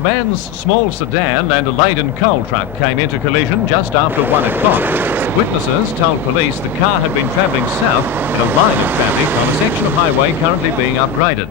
The man's small sedan and a laden coal truck came into collision just after 1 o'clock. Witnesses told police the car had been travelling south in a line of traffic on a section of highway currently being upgraded.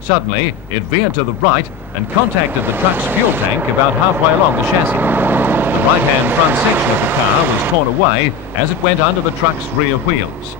Suddenly, it veered to the right and contacted the truck's fuel tank about halfway along the chassis. The right-hand front section of the car was torn away as it went under the truck's rear wheels.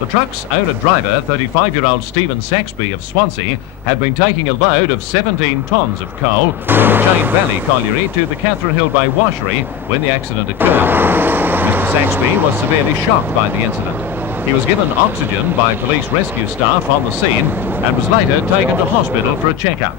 The truck's owner-driver, 35-year-old Stephen Saxby of Swansea, had been taking a load of 17 tonnes of coal from the Chain Valley colliery to the Catherine Hill Bay washery when the accident occurred. Mr Saxby was severely shocked by the incident. He was given oxygen by police rescue staff on the scene and was later taken to hospital for a checkup.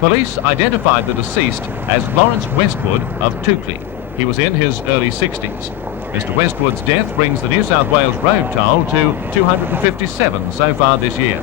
Police identified the deceased as Lawrence Westwood of Toukley. He was in his early 60s. Mr Westwood's death brings the New South Wales road toll to 257 so far this year.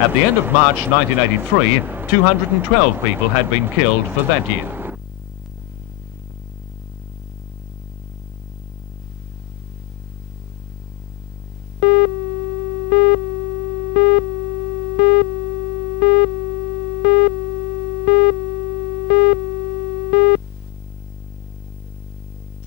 At the end of March 1983, 212 people had been killed for that year.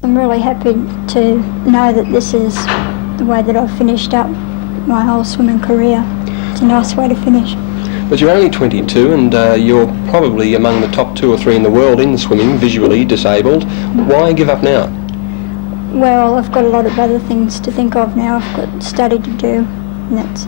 I'm really happy to know that this is the way that I've finished up my whole swimming career. It's a nice way to finish. But you're only 22 and you're probably among the top 2 or 3 in the world in swimming, visually disabled. Why give up now? Well, I've got a lot of other things to think of now. I've got study to do, and that's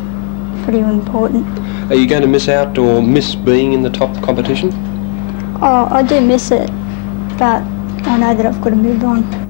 pretty important. Are you going to miss out or miss being in the top competition? Oh, I do miss it, but I know that I've got to move on.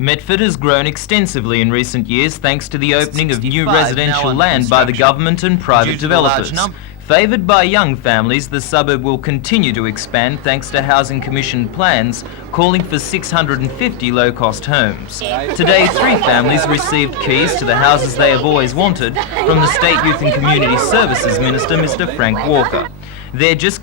Medford has grown extensively in recent years thanks to the opening of new residential land by the government and private developers. Favoured by young families, the suburb will continue to expand thanks to Housing Commission plans calling for 650 low-cost homes. Today, 3 families received keys to the houses they have always wanted from the State Youth and Community Services Minister, Mr Frank Walker. Their just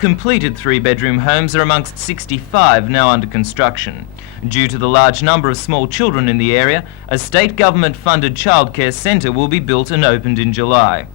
completed 3-bedroom homes are amongst 65 now under construction. Due to the large number of small children in the area, a state government-funded childcare centre will be built and opened in July.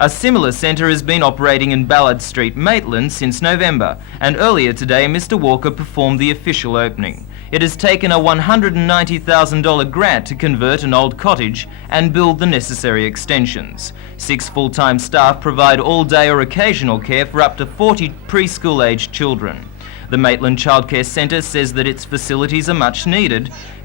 A similar centre has been operating in Ballard Street, Maitland since November, and earlier today Mr Walker performed the official opening. It has taken a $190,000 grant to convert an old cottage and build the necessary extensions. 6 full-time staff provide all-day or occasional care for up to 40 preschool-aged children. The Maitland Childcare Centre says that its facilities are much needed.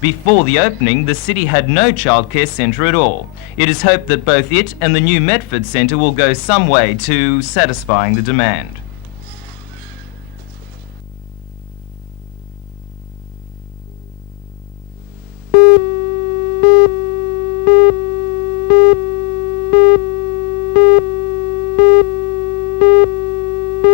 Before the opening, the city had no childcare centre at all. It is hoped that both it and the new Medford Centre will go some way to satisfying the demand.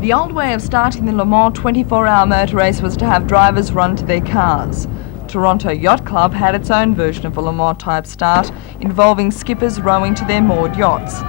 The old way of starting the Le Mans 24-hour motor race was to have drivers run to their cars. Toronto Yacht Club had its own version of a Le Mans type start, involving skippers rowing to their moored yachts.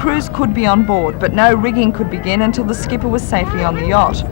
Crews could be on board, but no rigging could begin until the skipper was safely on the yacht.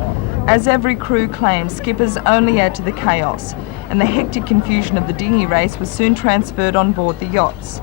As every crew claimed, skippers only add to the chaos, and the hectic confusion of the dinghy race was soon transferred on board the yachts.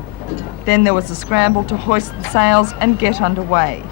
Then there was a scramble to hoist the sails and get underway.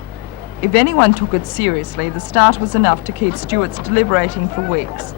If anyone took it seriously, the start was enough to keep stewards deliberating for weeks.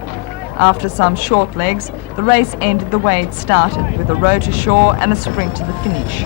After some short legs, the race ended the way it started, with a row to shore and a sprint to the finish.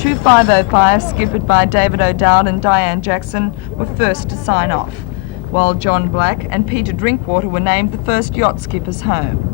2505, skippered by David O'Dowd and Diane Jackson, were first to sign off, while John Black and Peter Drinkwater were named the first yacht skippers home.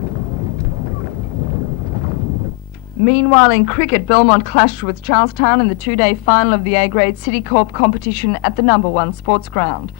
Meanwhile, in cricket, Belmont clashed with Charlestown in the 2-day final of the A-grade City Corp competition at the No. 1 sports ground.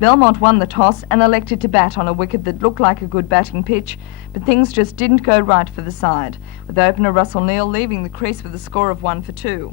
Belmont won the toss and elected to bat on a wicket that looked like a good batting pitch, but things just didn't go right for the side, with opener Russell Neal leaving the crease with a score of 1 for 2.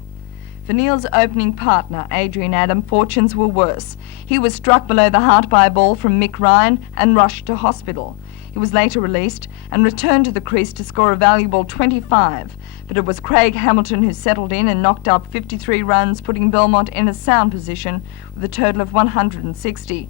For Neal's opening partner, Adrian Adam, fortunes were worse. He was struck below the heart by a ball from Mick Ryan and rushed to hospital. He was later released and returned to the crease to score a valuable 25, but it was Craig Hamilton who settled in and knocked up 53 runs, putting Belmont in a sound position with a total of 160.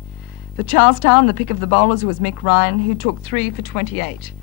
For Charlestown, the pick of the bowlers was Mick Ryan, who took 3 for 28.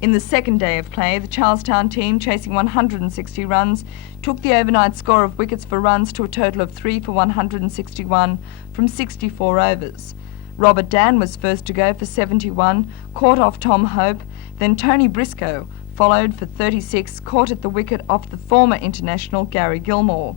In the second day of play, the Charlestown team, chasing 160 runs, took the overnight score of wickets for runs to a total of 3 for 161 from 64 overs. Robert Dan was first to go for 71, caught off Tom Hope, then Tony Briscoe followed for 36, caught at the wicket off the former international Gary Gilmore.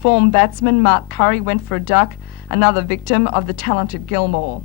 Form batsman Mark Curry went for a duck, another victim of the talented Gilmore.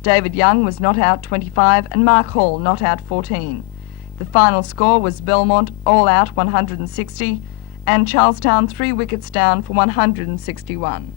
David Young was not out 25 and Mark Hall not out 14. The final score was Belmont all out 160 and Charlestown 3 wickets down for 161.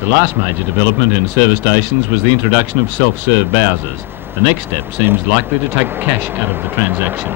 The last major development in service stations was the introduction of self-serve bowsers. The next step seems likely to take cash out of the transaction.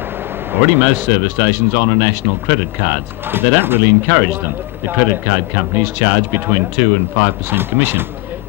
Already most service stations honour national credit cards, but they don't really encourage them. The credit card companies charge between 2 and 5% commission,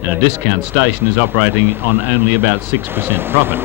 and a discount station is operating on only about 6% profit.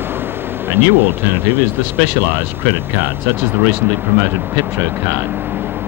A new alternative is the specialised credit card, such as the recently promoted Petro card,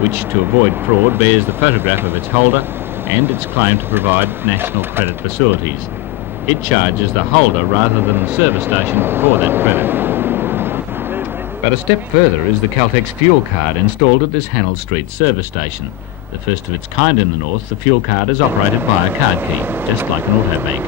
which, to avoid fraud, bears the photograph of its holder and its claim to provide national credit facilities. It charges the holder rather than the service station for that credit. But a step further is the Caltex fuel card installed at this Hannell Street service station. The first of its kind in the north, the fuel card is operated by a card key, just like an auto bank.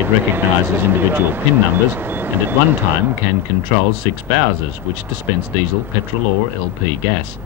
It recognises individual PIN numbers and at one time can control 6 bowsers which dispense diesel, petrol or LP gas.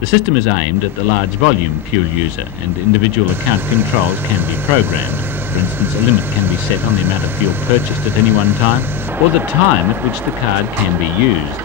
The system is aimed at the large volume fuel user and individual account controls can be programmed. For instance, a limit can be set on the amount of fuel purchased at any one time or the time at which the card can be used.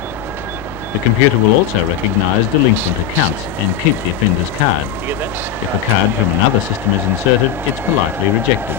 The computer will also recognise delinquent accounts and keep the offender's card. If a card from another system is inserted, it's politely rejected.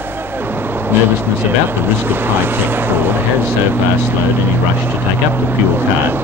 Nervousness about the risk of high-tech fraud has so far slowed any rush to take up the fuel card.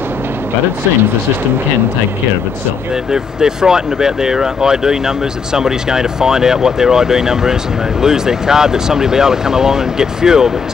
But it seems the system can take care of itself. They're frightened about their ID numbers, that somebody's going to find out what their ID number is and they lose their card, that somebody will be able to come along and get fuel. But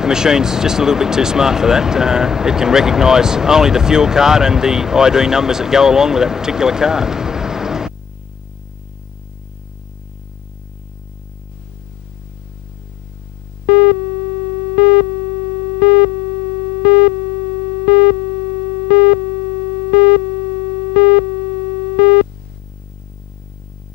the machine's just a little bit too smart for that. It can recognise only the fuel card and the ID numbers that go along with that particular card.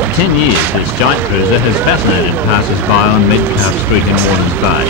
For 10 years, this giant cruiser has fascinated passers-by on Medford Street in Warners Bay.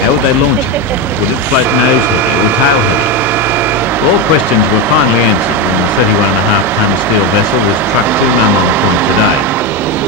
How would they launch it? Would it float nose-heavy or tail-heavy? All questions were finally answered when the 31.5-tonne steel vessel was trucked to Nunnarum today.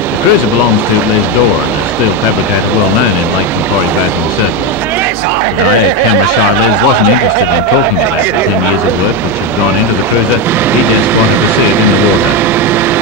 The cruiser belongs to Les Dora, a steel fabricator well known in Lake Macquarie Basin Circle. Camera-shy Les wasn't interested in talking about the 10 years of work which has gone into the cruiser. He just wanted to see it in the water.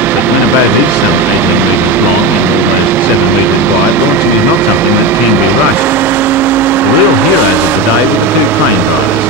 But when a boat is some 18 metres long and almost 7 metres wide, launching is not something that can be rushed. The real heroes of the day were the 2 crane drivers.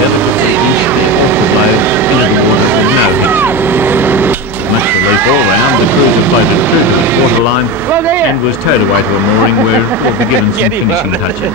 Delicately inched their awkward loads into the water with no hitch. Much relief all round, the cruiser floated true to the waterline and was towed away to a mooring where it will be given some finishing touches.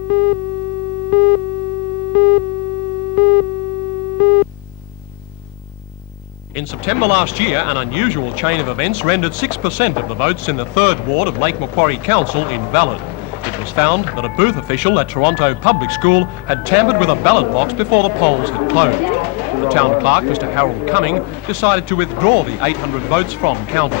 In September last year, an unusual chain of events rendered 6% of the votes in the 3rd Ward of Lake Macquarie Council in Ballard. It was found that a booth official at Toronto Public School had tampered with a ballot box before the polls had closed. The town clerk, Mr Harold Cumming, decided to withdraw the 800 votes from counting.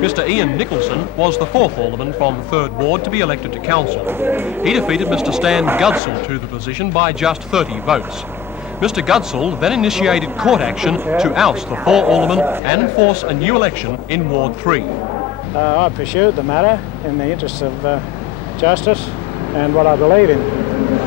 Mr Ian Nicholson was the 4th alderman from the 3rd Ward to be elected to council. He defeated Mr Stan Gudsell to the position by just 30 votes. Mr Gudsell then initiated court action to oust the 4 aldermen and force a new election in Ward 3. I pursued the matter in the interests of justice and what I believe in,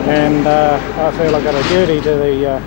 and I feel I've got a duty to the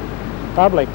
public,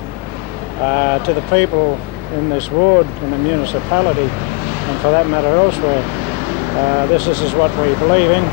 to the people in this ward, in the municipality, and for that matter elsewhere, this is what we believe in,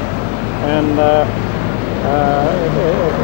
and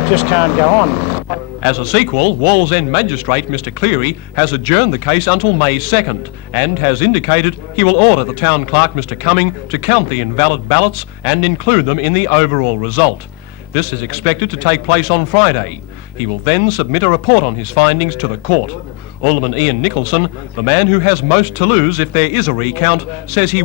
it just can't go on. As a sequel, Wall's End Magistrate Mr Cleary has adjourned the case until May 2nd and has indicated he will order the Town Clerk Mr Cumming to count the invalid ballots and include them in the overall result. This is expected to take place on Friday. He will then submit a report on his findings to the court. Alderman Ian Nicholson, the man who has most to lose if there is a recount, says he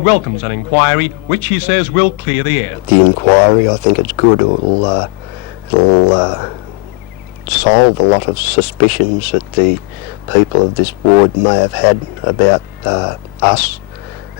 welcomes an inquiry which he says will clear the air. The inquiry, I think it's good. It'll solve a lot of suspicions that the people of this ward may have had about us,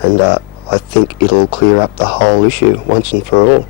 and I think it'll clear up the whole issue once and for all.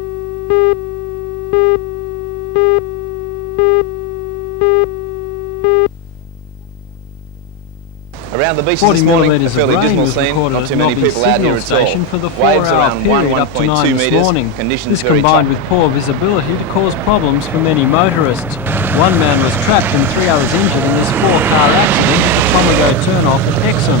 Around the beaches this morning, a fairly dismal scene, not too many people out here at all. Waves around 1.2 metres, conditions this very combined tough. with poor visibility to cause problems for many motorists. One man was trapped and 3 others injured in this four-car accident at the Pomago turn-off at Hexham.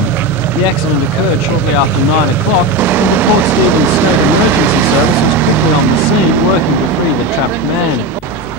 The accident occurred shortly after 9 o'clock, and the Port Stephens State Emergency Service was quickly on the scene working to free the trapped man.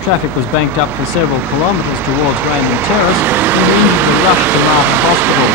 Traffic was banked up for several kilometres towards Raymond Terrace, and the injured were rushed to Martha Hospital.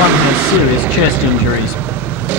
One has serious chest injuries.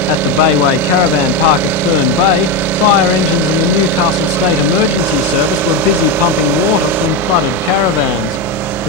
At the Bayway Caravan Park at Fern Bay, fire engines and the Newcastle State Emergency Service were busy pumping water from flooded caravans.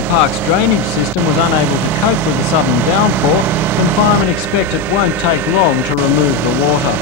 The park's drainage system was unable to cope with the sudden downpour, and firemen expect it won't take long to remove the water.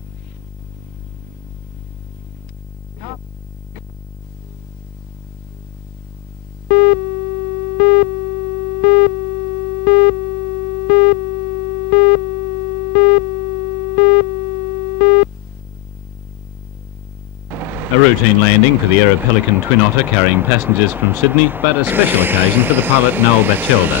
A routine landing for the Aeropelican Twin Otter carrying passengers from Sydney, but a special occasion for the pilot Noel Batchelder.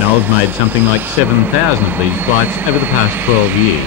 Noel's made something like 7,000 of these flights over the past 12 years.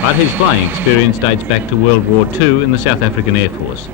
But his flying experience dates back to World War II in the South African Air Force.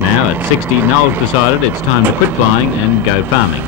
Now, at 60, Noel's decided it's time to quit flying and go farming.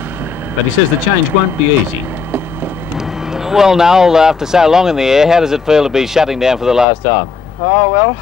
But he says the change won't be easy. Well, Noel, after so long in the air, how does it feel to be shutting down for the last time? Oh, well,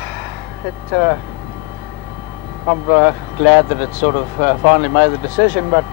I'm glad that it's sort of finally made the decision, but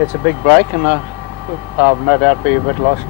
it's a big break, and I'll no doubt be a bit lost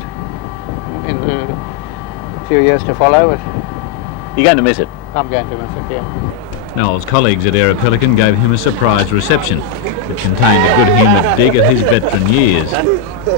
in the few years to follow. But you're going to miss it? I'm going to miss it, yeah. Noel's colleagues at Aeropelican gave him a surprise reception. It contained a good-humoured dig at his veteran years.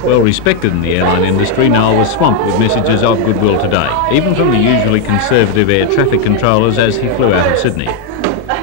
Well respected in the airline industry, Noel was swamped with messages of goodwill today, even from the usually conservative air traffic controllers as he flew out of Sydney.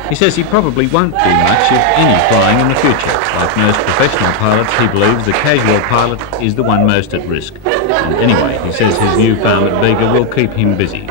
He says he probably won't do much, if any, flying in the future. Like most professional pilots, he believes the casual pilot is the one most at risk. And anyway, he says his new farm at Bega will keep him busy.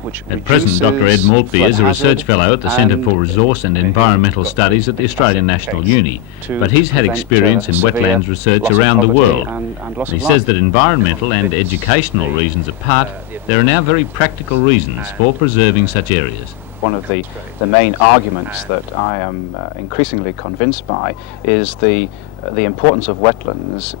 At present, Dr Ed Maltby is a research fellow at the Centre for Resource and Environmental Studies at the Australian National Uni, but he's had experience in wetlands research around the world. And he says that environmental and educational reasons apart, there are now very practical reasons for preserving such areas. One of the main arguments that I am increasingly convinced by is the importance of wetlands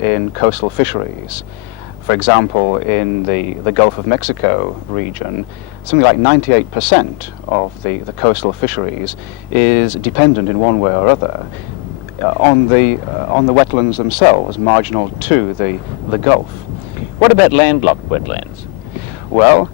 in coastal fisheries. For example, in the Gulf of Mexico region, something like 98% of the coastal fisheries is dependent in one way or other on the wetlands themselves, marginal to the Gulf. What about land-locked wetlands? Well,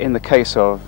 in the case of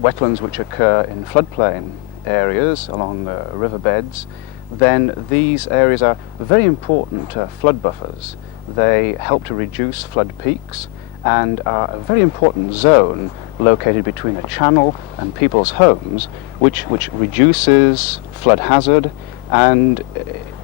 wetlands which occur in floodplain areas along the riverbeds, then these areas are very important flood buffers. They help to reduce flood peaks and are a very important zone located between a channel and people's homes, which reduces flood hazard and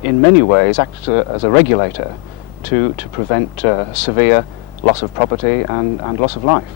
in many ways acts as a regulator to prevent severe loss of property and loss of life.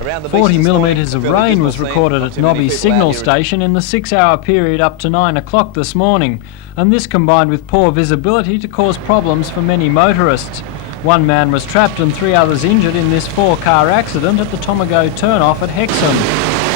Around the 40 millimetres of rain was recorded at Nobby Signal Station in the 6-hour period up to 9 o'clock this morning, and this combined with poor visibility to cause problems for many motorists. One man was trapped and 3 others injured in this 4-car accident at the Tomago turnoff at Hexham.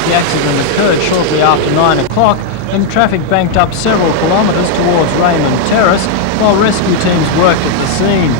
The accident occurred shortly after 9 o'clock and traffic banked up several kilometres towards Raymond Terrace while rescue teams worked at the scene.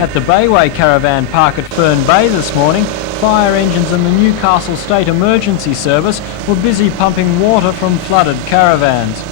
At the Bayway Caravan Park at Fern Bay this morning, fire engines and the Newcastle State Emergency Service were busy pumping water from flooded caravans.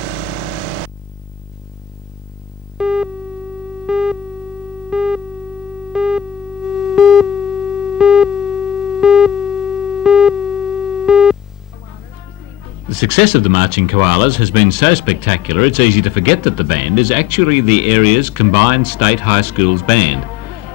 The success of the Marching Koalas has been so spectacular it's easy to forget that the band is actually the area's combined state high schools band.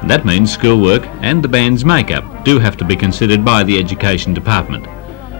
And that means schoolwork and the band's makeup do have to be considered by the Education Department.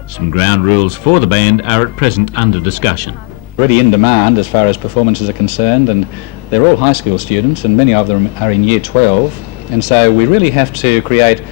Some ground rules for the band are at present under discussion. Already in demand as far as performances are concerned, and they're all high school students and many of them are in year 12, and so we really have to create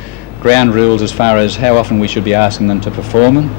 ground rules as far as how often we should be asking them to perform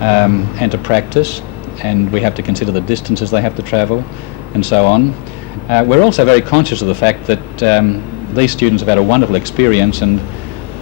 and to practice, and we have to consider the distances they have to travel and so on. We're also very conscious of the fact that these students have had a wonderful experience, and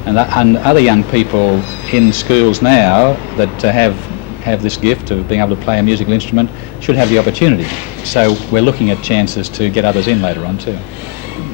other young people in schools now that have this gift of being able to play a musical instrument should have the opportunity. So we're looking at chances to get others in later on too.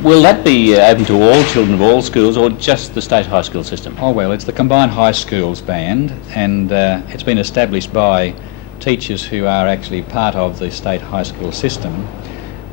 Will that be open to all children of all schools or just the state high school system? Oh well, it's the combined high schools band, and it's been established by teachers who are actually part of the state high school system,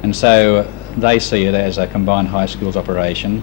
and so they see it as a combined high schools operation,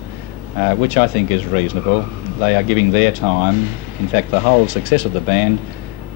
which I think is reasonable. They are giving their time. In fact, the whole success of the band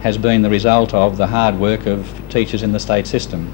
has been the result of the hard work of teachers in the state system.